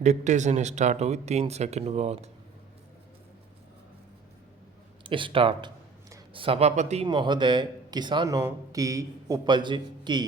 Dictation start होगी 3 second बाद। Start. सभापति महोदय, किसानों की उपज की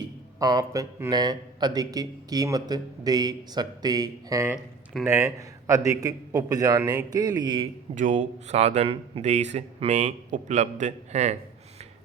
आप न अधिक कीमत दे सकते हैं, न अधिक उपजाने के लिए जो साधन देश में उपलब्ध हैं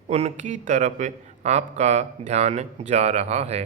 उनकी तरफ आपका ध्यान जा रहा है।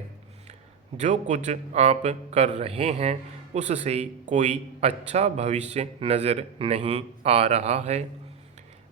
जो कुछ आप कर रहे हैं उससे कोई अच्छा भविष्य नज़र नहीं आ रहा है।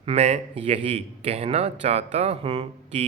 मैं यही कहना चाहता हूँ कि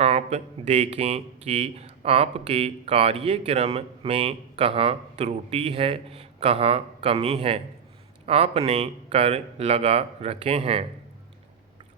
आप देखें कि आपके कार्यक्रम में कहाँ त्रुटि है, कहाँ कमी है। आपने कर लगा रखे हैं।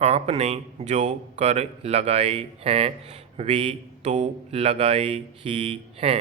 आपने जो कर लगाए हैं वे तो लगाए ही हैं।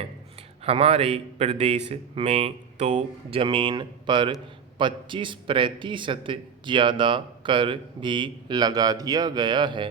हमारे प्रदेश में तो ज़मीन पर 25% ज़्यादा कर भी लगा दिया गया है।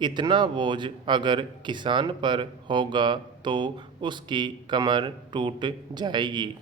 इतना बोझ अगर किसान पर होगा तो उसकी कमर टूट जाएगी।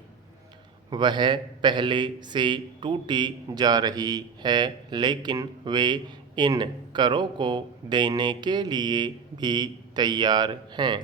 वह पहले से टूटी जा रही है, लेकिन वे इन करों को देने के लिए भी तैयार हैं।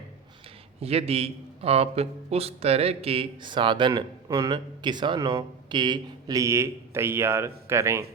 यदि आप उस तरह के साधन उन किसानों के लिए तैयार करें।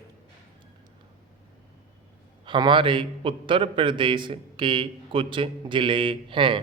हमारे उत्तर प्रदेश के कुछ ज़िले हैं,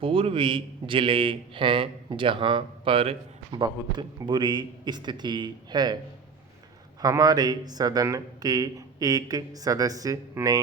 पूर्वी ज़िले हैं जहाँ पर बहुत बुरी स्थिति है। हमारे सदन के एक सदस्य ने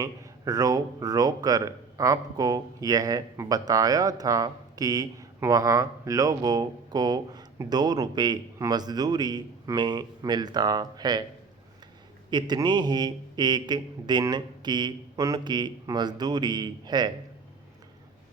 रो रो कर आपको यह बताया था कि वहाँ लोगों को 2 रुपये मजदूरी में मिलता है। इतनी ही एक दिन की उनकी मजदूरी है।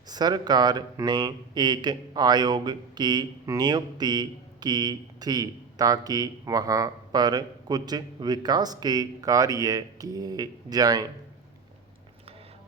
सरकार ने एक आयोग की नियुक्ति की थी ताकि वहाँ पर कुछ विकास के कार्य किए जाएं।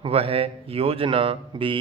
वह योजना भी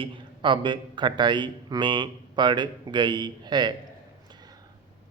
अब खटाई में पड़ गई है।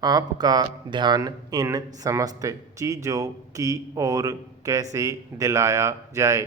आपका ध्यान इन समस्त चीज़ों की ओर कैसे दिलाया जाए,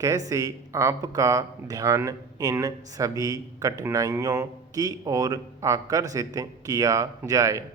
कैसे आपका ध्यान इन सभी कठिनाइयों की ओर आकर्षित किया जाए,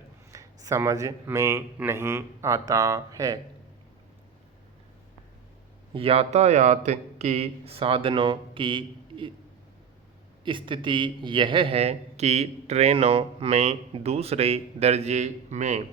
समझ में नहीं आता है। यातायात के साधनों की स्थिति यह है कि ट्रेनों में दूसरे दर्जे में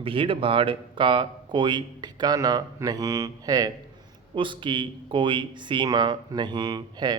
भीड़ भाड़ का कोई ठिकाना नहीं है, उसकी कोई सीमा नहीं है।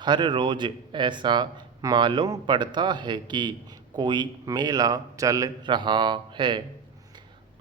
हर रोज़ ऐसा मालूम पड़ता है कि कोई मेला चल रहा है।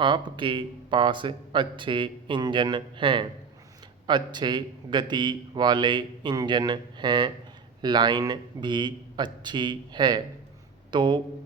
आपके पास अच्छे इंजन हैं, अच्छे गति वाले इंजन हैं, लाइन भी अच्छी है, तो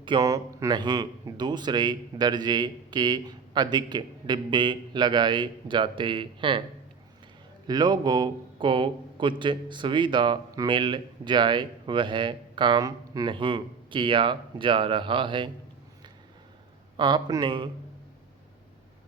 क्यों नहीं दूसरे दर्जे के अधिक डिब्बे लगाए जाते हैं। लोगों को कुछ सुविधा मिल जाए वह काम नहीं किया जा रहा है। आपने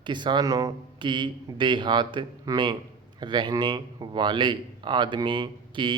किसानों की देहात में रहने वाले आदमी की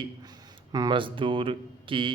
मजदूर की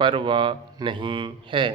परवाह नहीं है,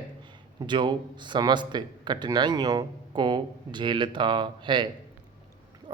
जो समस्त कठिनाइयों को झेलता है।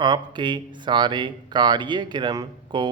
आपके सारे कार्यक्रम को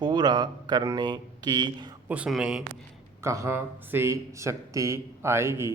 पूरा करने की उसमें कहाँ से शक्ति आएगी,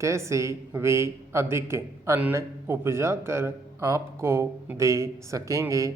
कैसे वे अधिक अन्न उपजा कर आपको दे सकेंगे।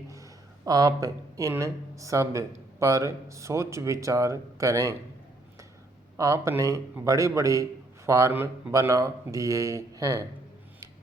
आप इन सब पर सोच विचार करें। आपने बड़े बड़े फार्म बना दिए हैं,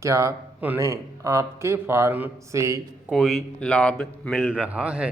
क्या उन्हें आपके फार्म से कोई लाभ मिल रहा है।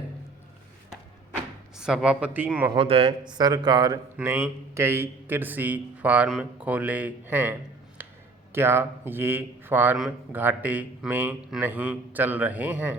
सभापति महोदय, सरकार ने कई कृषि फार्म खोले हैं, क्या ये फार्म घाटे में नहीं चल रहे हैं।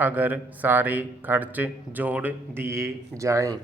अगर सारे खर्च जोड़ दिए जाएं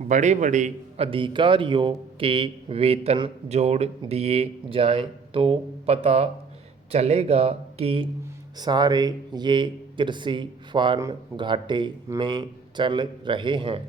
बड़े बड़े अधिकारियों के वेतन जोड़ दिए जाएं तो पता चलेगा कि सारे ये कृषि फार्म घाटे में चल रहे हैं।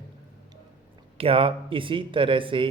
क्या इसी तरह से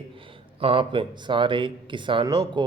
आप सारे किसानों को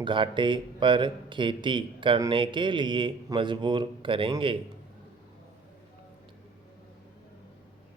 घाटे पर खेती करने के लिए मजबूर करेंगे?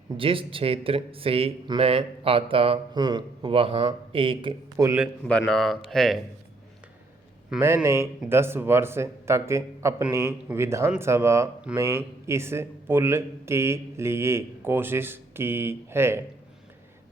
जिस क्षेत्र से मैं आता हूँ वहाँ एक पुल बना है। मैंने 10 वर्ष तक अपनी विधानसभा में इस पुल के लिए कोशिश की है।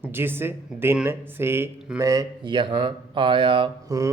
जिस दिन से मैं यहाँ आया हूँ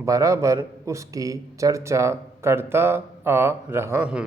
बराबर उसकी चर्चा करता आ रहा हूँ,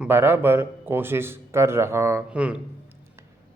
बराबर कोशिश कर रहा हूँ।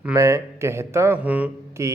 मैं कहता हूँ कि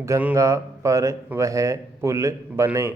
गंगा पर वह पुल बने।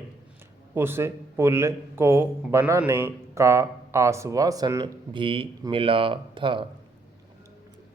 उस पुल को बनाने का आश्वासन भी मिला था।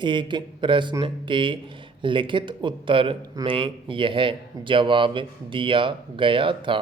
एक प्रश्न के लिखित उत्तर में यह जवाब दिया गया था।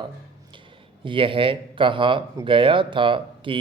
यह कहा गया था कि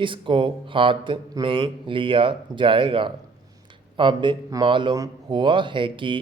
इसको हाथ में लिया जाएगा। अब मालूम हुआ है कि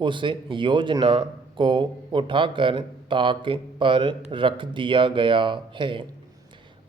उस योजना को उठाकर ताक पर रख दिया गया है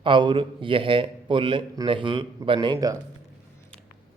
और यह पुल नहीं बनेगा।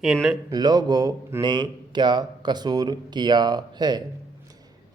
इन लोगों ने क्या कसूर किया है,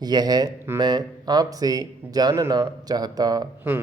यह मैं आपसे जानना चाहता हूँ।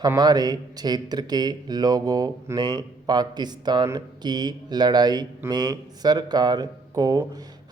हमारे क्षेत्र के लोगों ने पाकिस्तान की लड़ाई में सरकार को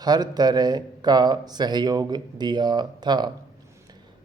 हर तरह का सहयोग दिया था,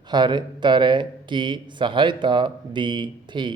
हर तरह की सहायता दी थी।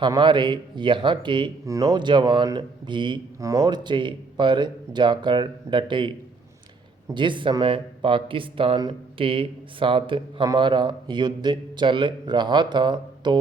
हमारे यहाँ के नौजवान भी मोर्चे पर जाकर डटे। जिस समय पाकिस्तान के साथ हमारा युद्ध चल रहा था तो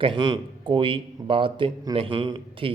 कहीं कोई बात नहीं थी,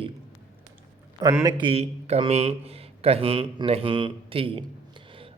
अन्न की कमी कहीं नहीं थी।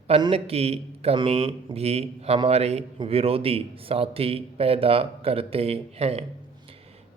अन्न की कमी भी हमारे विरोधी साथी पैदा करते हैं,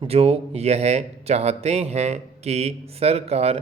जो यह चाहते हैं कि सरकार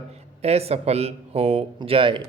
असफल हो जाए।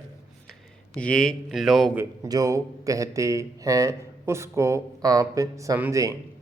ये लोग जो कहते हैं उसको आप समझें।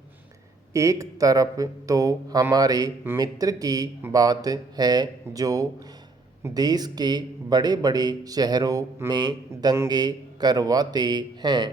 एक तरफ तो हमारे मित्र की बात है जो देश के बड़े बड़े शहरों में दंगे करवाते हैं,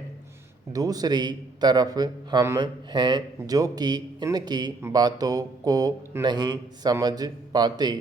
दूसरी तरफ हम हैं जो कि इनकी बातों को नहीं समझ पाते।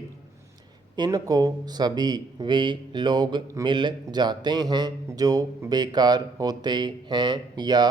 इनको सभी वे लोग मिल जाते हैं जो बेकार होते हैं या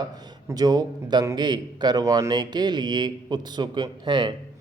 जो दंगे करवाने के लिए उत्सुक हैं।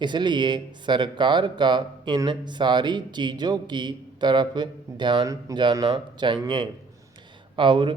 इसलिए सरकार का इन सारी चीज़ों की तरफ ध्यान जाना चाहिए और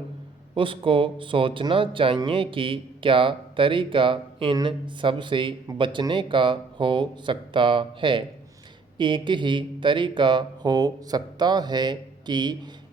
उसको सोचना चाहिए कि क्या तरीका इन सब से बचने का हो सकता है। एक ही तरीका हो सकता है कि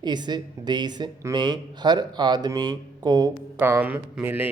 इस देश में हर आदमी को काम मिले।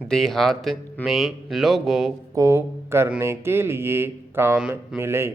देहात में लोगों को करने के लिए काम मिले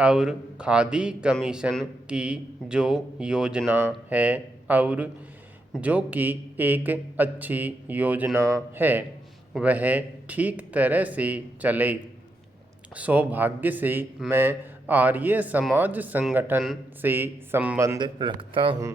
और खादी कमीशन की जो योजना है और जो कि एक अच्छी योजना है वह ठीक तरह से चले। सौभाग्य से मैं आर्य समाज संगठन से संबंध रखता हूँ।